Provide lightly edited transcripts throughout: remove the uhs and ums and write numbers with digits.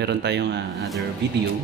meron tayong other video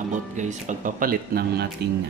about guys sa pagpapalit ng ating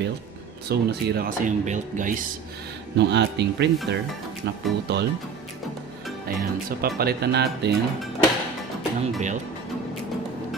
belt. So nasira kasi yung belt guys ng ating printer, naputol. Ayan, so papalitan natin ng belt.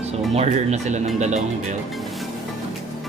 So order na sila ng dalawang belt.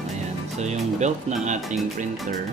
Ayan, so yung belt ng ating printer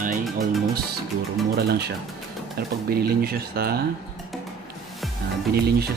ay almost siguro mura lang siya. Pero pag binili nyo siya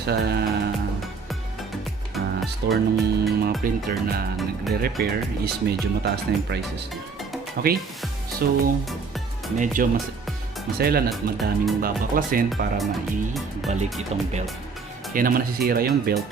sa store ng mga printer na nagre-repair is medyo mataas na yung prices niya. Okay? So medyo maselan at madaming babaklasin para maibalik itong belt. Kaya naman nasisira yung belt,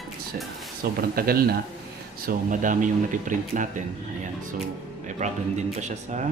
sobrang tagal na. So madami yung napiprint natin. Ayan, so may problem din pa siya sa,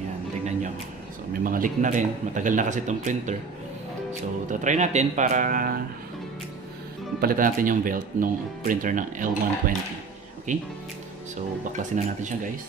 ayan, tingnan nyo. So may mga leak na rin, matagal na kasi itong printer. So try natin para palitan natin yung belt ng printer ng L120. Okay? So baklasin na natin siya guys.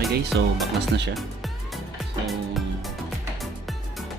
Okay guys, so baklas na siya. So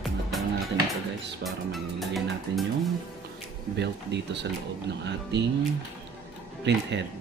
natawa natin ito guys para mailagay natin yung belt dito sa loob ng ating print head.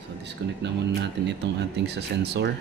So disconnect na muna natin itong ating sa sensor.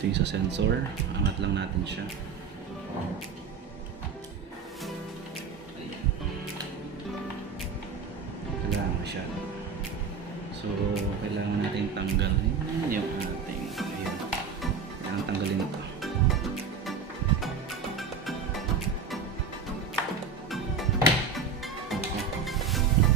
Ito yung sa sensor, angat lang natin siya. Kailangan siya. So kailangan natin tanggalin yung ating, ayun, kailangan tanggalin ito.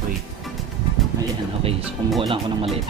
Wait, ayan, okay, so kumuha lang ako ng maliit.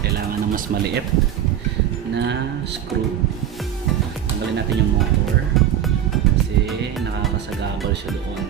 Kailangan ng mas maliit na screw. Tanggalin natin yung motor kasi nakakasagabal siya doon.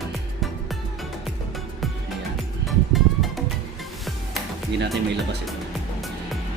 Hindi natin may labas ito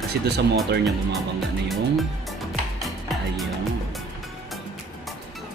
kasi doon sa motor niya bumabangga na yung, ayun,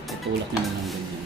itulak nyo na lang ganyan,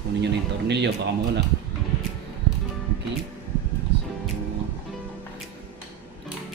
kunin nyo na yung tornilyo baka mawala. Okay, so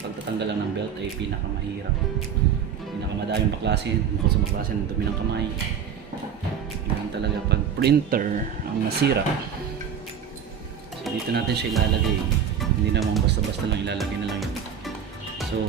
pagtatanggal lang ng belt ay pinakamahirap, pinakamadaming baklasin, bukod sa baklasin dumi ng kamay. Yun talaga pag printer ang nasira. So dito natin siya ilalagay. Hindi naman basta-basta lang ilalagay na lang yun. So,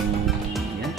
yan.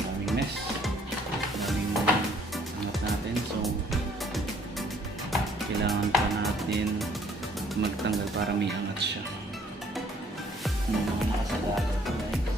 Daming mess. Daming angat natin. So, kailangan pa natin magtanggal para may angat siya. Yung mga nakasagara ito guys.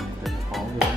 Ito yung power.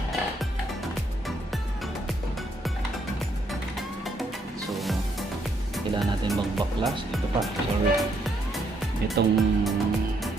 So, kailangan natin magbaklas. Ito pa. Sorry. Itong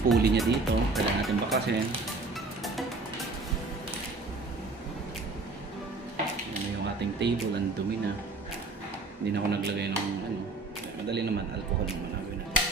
pulley niya dito kailangan natin bakasin. Yan yung ating table, ang dumi na. Hindi na ako naglagay ng ano, madali naman, alcohol naman nagawin natin.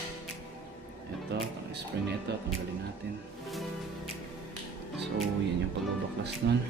Ito, ang spring na ito, tanggalin natin. So yan yung pagbabaklas nun.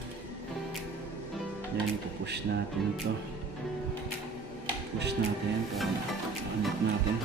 Yan, ipupush natin ito. Push natin para angat natin.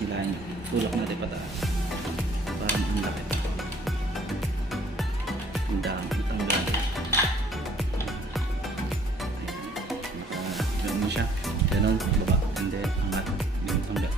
Hilahin, tulak natin pataas para maunlaki. Ang dami tanggal. Ganun siya, ganun, baba, and then angat, ganun tanggal.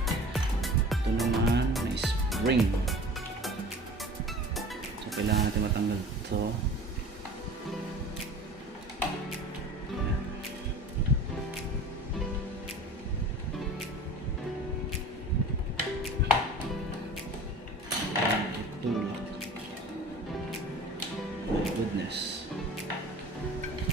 Ito naman may spring, so kailangan natin matanggal ito. Goodness.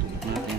Tulak natin.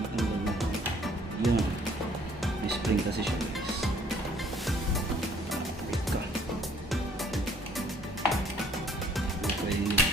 Matanggal natin. Yun. May spring kasi siya guys. Wait ka. Pwede nila.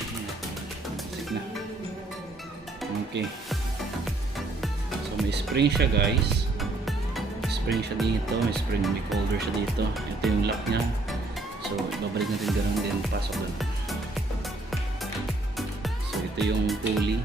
Sik na. Okay. So may spring siya guys. Spring siya dito. May spring, may holder siya dito. Ito yung lock niya. So ibabalik natin ganun din. Pasok lang. So ito yung pulley.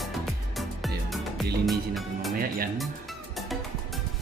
Ayun. Lilinisin natin mamaya. Yan.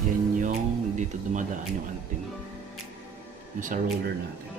Yan yung dito dumadaan yung anting. Yung sa roller natin.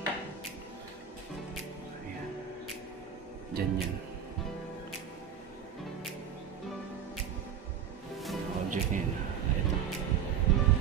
Ayan. Diyan yan. Object yan. Ito.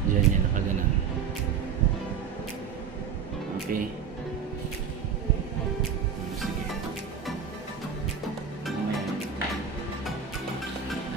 Diyan yan. Nakaganan. Okay. Sige.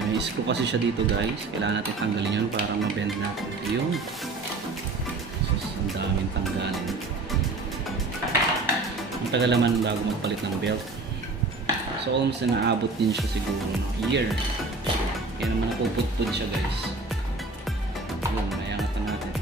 Ayos ko kasi siya dito guys. Kailangan natin tanggalin yun para ma-bend natin. Yun. So, ang daming tanggalin. Ang tagal naman bago magpalit ng belt. So almost na naabot din siya siguro ng year. Kaya naman napuputpud siya guys. Yun, mayangatan natin.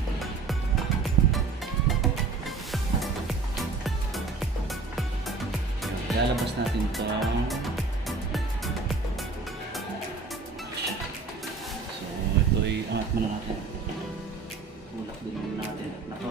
Ilalabas natin ito. So ito'y angat muna natin. Tulak din muna natin. Nako.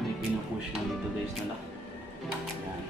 May pinupush na dito guys na lock. Ayan.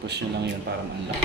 Push nyo lang yun para ma-unlock.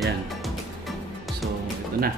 Ayan. So ito na.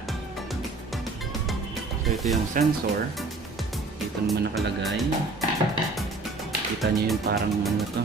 So ito yung sensor. Dito naman nakalagay. Kita nyo yun parang ano to.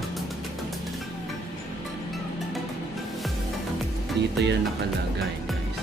Dito yan nakalagay guys.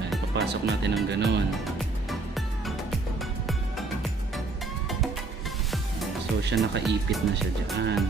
Ayan, papasok natin ng ganoon. So siya nakaipit na siya dyan.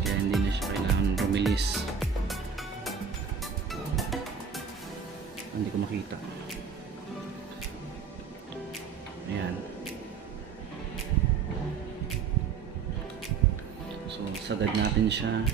Kaya hindi na siya kailangan rumilis. Hindi ko makita. Ayan. So sagad natin siya.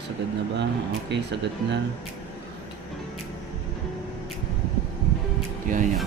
Sagad na ba? Okay, sagad na. Tingnan nyo.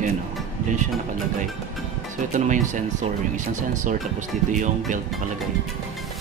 Ayan o. Diyan siya nakalagay. So ito naman yung sensor. Yung isang sensor tapos dito yung belt nakalagay.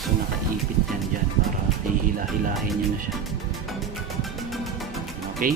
So nakaipit yan dyan para hihila-hilahin nyo na siya. Okay?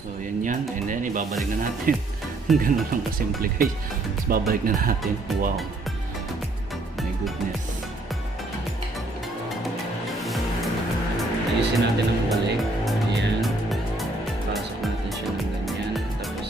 So yan yan. And then ibabalik na natin. Ganun lang kasimple guys. Tapos babalik na natin. Wow. My goodness. Ayusin natin ang balik. Ayan. Pasok natin siya ng ganyan. Tapos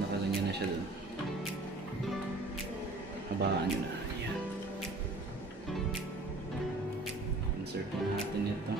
nakaganyan na siya doon. Habaan nyo na. Ayan. Insert natin ito.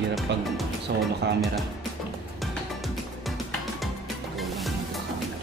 Hirap pag solo camera. Ikaw lang nagka-camera.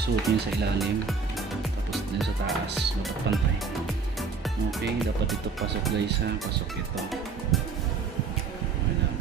Suot nyo sa ilalim. Tapos din sa taas. Dapat pantay. Okay, dapat ito pasok guys ha. Pasok ito. Ayan.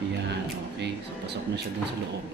Yan, okay. So, pasok na siya dun sa loob.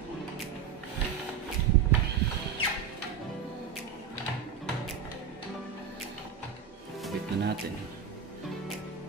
Wait na natin.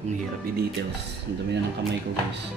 Ang hirap i-details. Ang dumi na ng kamay ko guys.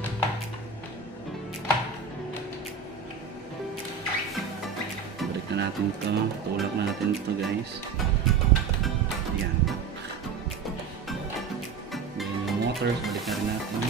Balik na natin ito. Tulak na natin ito guys. Ayan. Ayan yung motors. Balik na rin natin.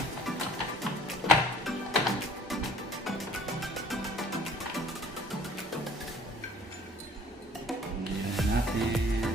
Ayan natin.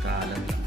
Kalag lang.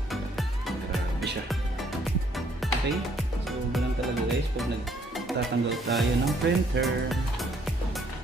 Okay? So, ganun talaga guys, pag nagtatanggal tayo ng printer,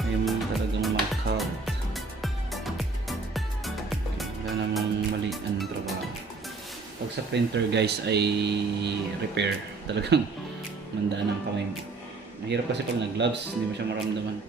ay mo talagang mag-count. Okay, wala namang mali ang trabaho. Pag sa printer guys ay repair, talagang manda ng kamay. Mahirap kasi pag nag-gloves, hindi mo siya maramdaman.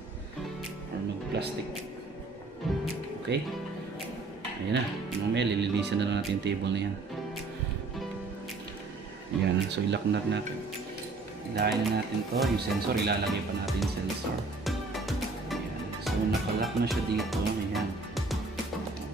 Or mag-plastic. Okay? Ayan na. Mamaya lilinisan na lang natin yung table na yan. Ayan. So i-lock natin. Ilahin na natin to. Yung sensor, ilalagay pa natin yung sensor. Ayan. So nakalock na siya dito. Ayan.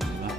Diba?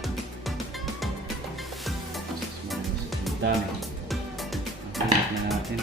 Ang dami. Okay, lock na natin.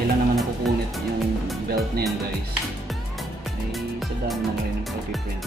Kailan naman napupunit yung belt na yan guys, ay sa dami na rin ng pag-print.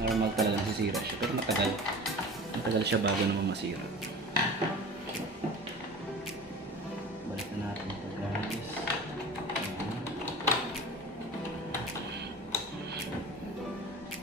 Normal talaga sisira siya, pero matagal siya bago naman masira. Balik na natin ito guys.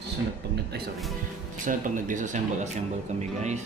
Susunod pag nag-disassemble kami guys.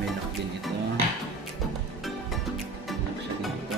May lock din ito. Lock siya dito.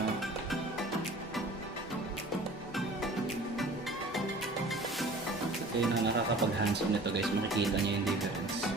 So, kayo na nakakapag-hands on nito guys, makikita niyo yung difference.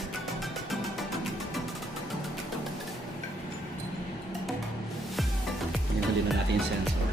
Huli na natin yung sensor.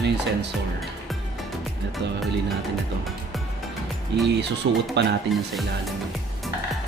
Ano yung sensor? Ito, huli natin ito. Isusuot pa natin yan sa ilalim.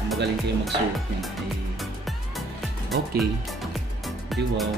Kung magaling kayo magsuot yan, ay okay. Di wow.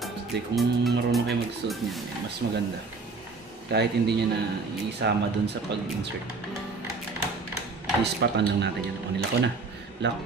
Kasi kung marunong kayo magsuot niyan, mas maganda. Kahit hindi niya na isama dun sa pag-insert. Ispatan lang natin yan. O nila ko na. Lock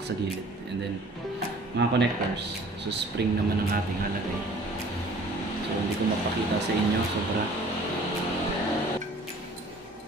sa gilid. And then, mga connectors. So, spring naman ang ating halagay. So, hindi ko mapakita sa inyo. Sobra.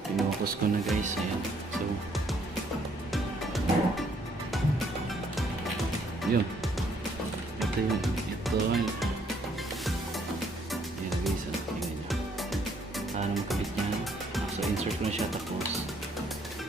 Pinocus ko na guys. Ayan. So, yun. Ito yun. Ito. Ayan guys. Ayan. Paano makabit niya. So, insert ko na siya. Tapos,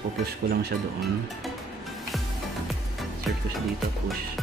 pupush ko lang siya doon. Insert ko siya dito. Push.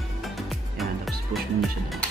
Ayan. Tapos, push mo na siya doon.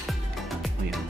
Ayan.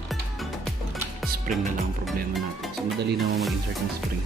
Spring na lang ang problema natin. So, madali naman mag-insert ng spring.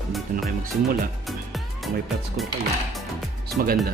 Kung dito na kayo magsimula, kung may flat screw kayo, mas maganda.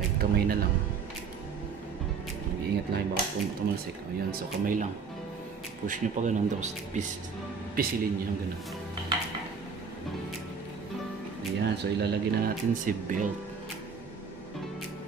Kahit kamay na lang. Mag-iingat lang yung baka tumalsik. Ayan, so kamay lang. Push nyo pa ganun, tapos pisilin nyo yung ganun. Ayan, so ilalagay na natin si belt.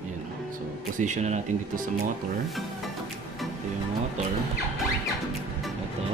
Ayan, so position na natin dito sa motor. Ito yung motor. Ito.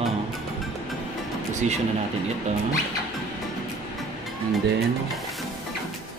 Position na natin ito. And then,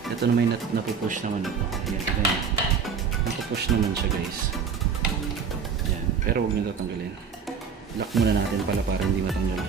ito na may napupush naman ito. Ayan, ayan. Napupush naman siya guys. Ayan, pero huwag nyo tatanggalin. Lock muna natin pala para hindi matanggal.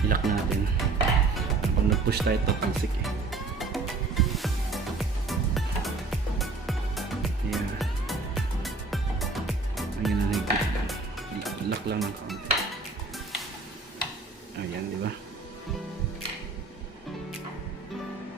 I-lock natin. Pag nag-push tayo ito, pansik eh. Ayan. Ayan na higpit lang. Lock lang ng kaunti. Ayan, di ba?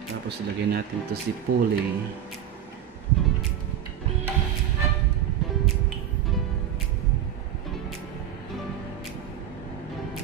Tapos ilagay natin ito si pulley.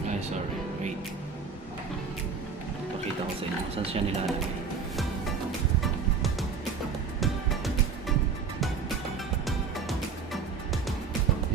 Ay, sorry. Wait. Pakita ko sa inyo. Saan siya nilalagay?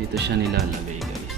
Dito siya nilalagay, guys.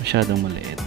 Masyadong maliit.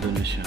Doon na siya.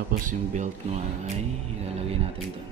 Tapos yung belt mo ay ilalagay natin doon.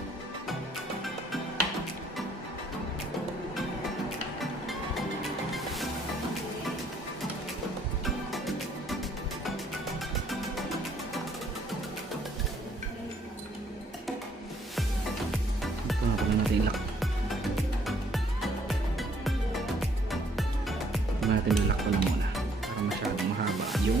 Natin ilak ko lang muna para masyadong mahaba yung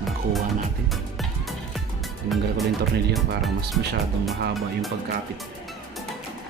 nakuha natin. Tinanggal ko yung tornilyo para mas masyadong mahaba yung pagkapit.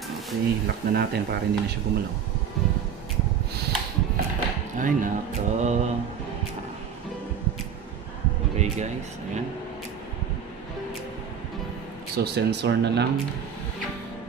Okay, lock na natin para hindi na siya gumalaw. Ay nako. Okay guys, ayan. So sensor na lang.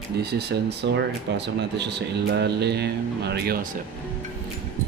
This is sensor. Ipasok natin siya sa ilalim. Mario Joseph.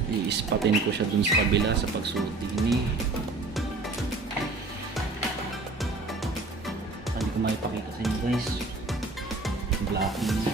I-ispatin ko siya dun sa kabila sa pagsuot din. Hindi ko maipakita sa inyo guys. Blocking.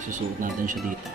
Susuot natin siya dito.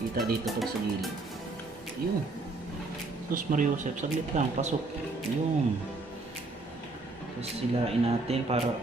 Kita dito pag sa gilid. Yun. Tapos Mario Joseph, saglit lang, pasok. Yun. Tapos silain natin para...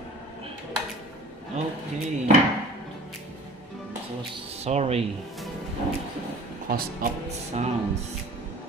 Okay. So sorry. Cost up sounds.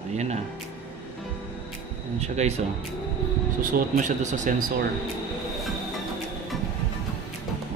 Ayan na. Ayan siya guys oh. Susuot mo siya doon sa sensor.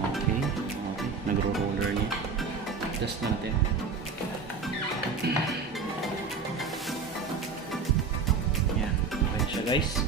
Okay. Okay. Nagro-roller niya. Test natin. Ayan, okay siya guys.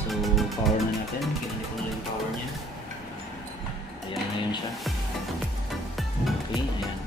So power na natin. Kinalik ko na yung power niya. Ayan na yun siya. Okay, ayan.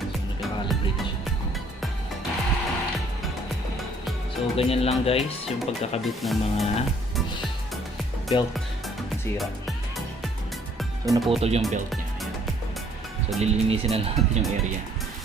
So nagkakalibrate na siya. So ganyan lang guys yung pagkakabit ng mga belt na sira. So naputol yung belt niya. Ayan. So lilinisin na lang yung area.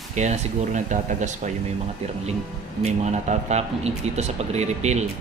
Kaya siguro nagtatagas pa yung may mga tirang link, may mga natatapong ink dito sa pagre-refill.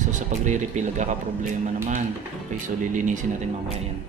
So sa pagre-refill nagkaka-problema naman. Okay, so lilinisin natin mamaya yan.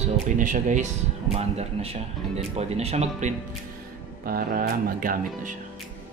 So okay na siya guys, umaandar na siya, and then pwede na siya mag-print para magamit na siya.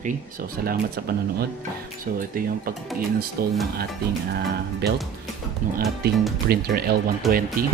Okay, so salamat sa panonood. So ito yung pag-install ng ating belt ng ating printer L120.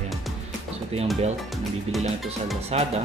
Ayan. So ito yung belt, nabibili lang ito sa Lazada.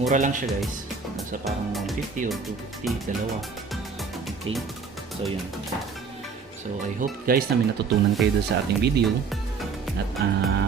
Mura lang siya guys, nasa parang 150 or 250, dalawa. Okay, so yun. So I hope guys na may natutunan kayo doon sa ating video at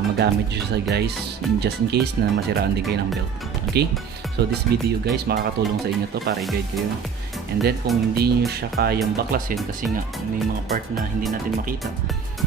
magamit nyo siya guys just in case na masiraan din kayo ng belt. Okay, so this video guys makakatulong sa inyo to para i-guide kayo. And then kung hindi nyo siya kayang baklasin kasi nga may mga part na hindi natin makita,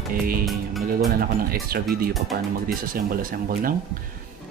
eh magagawa na ako ng extra video pa paano mag-disassemble ng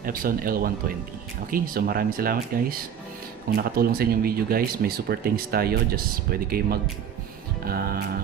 Epson L120. Okay, so maraming salamat guys. Kung nakatulong sa inyong video guys, may super thanks tayo. Just pwede kayo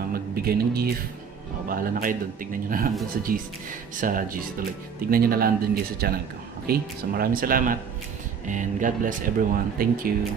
magbigay ng gift. O, bahala na kayo doon. Tignan nyo na lang doon sa GC tuloy. Tignan nyo na lang doon guys sa channel ko. Okay, so maraming salamat. And God bless everyone. Thank you.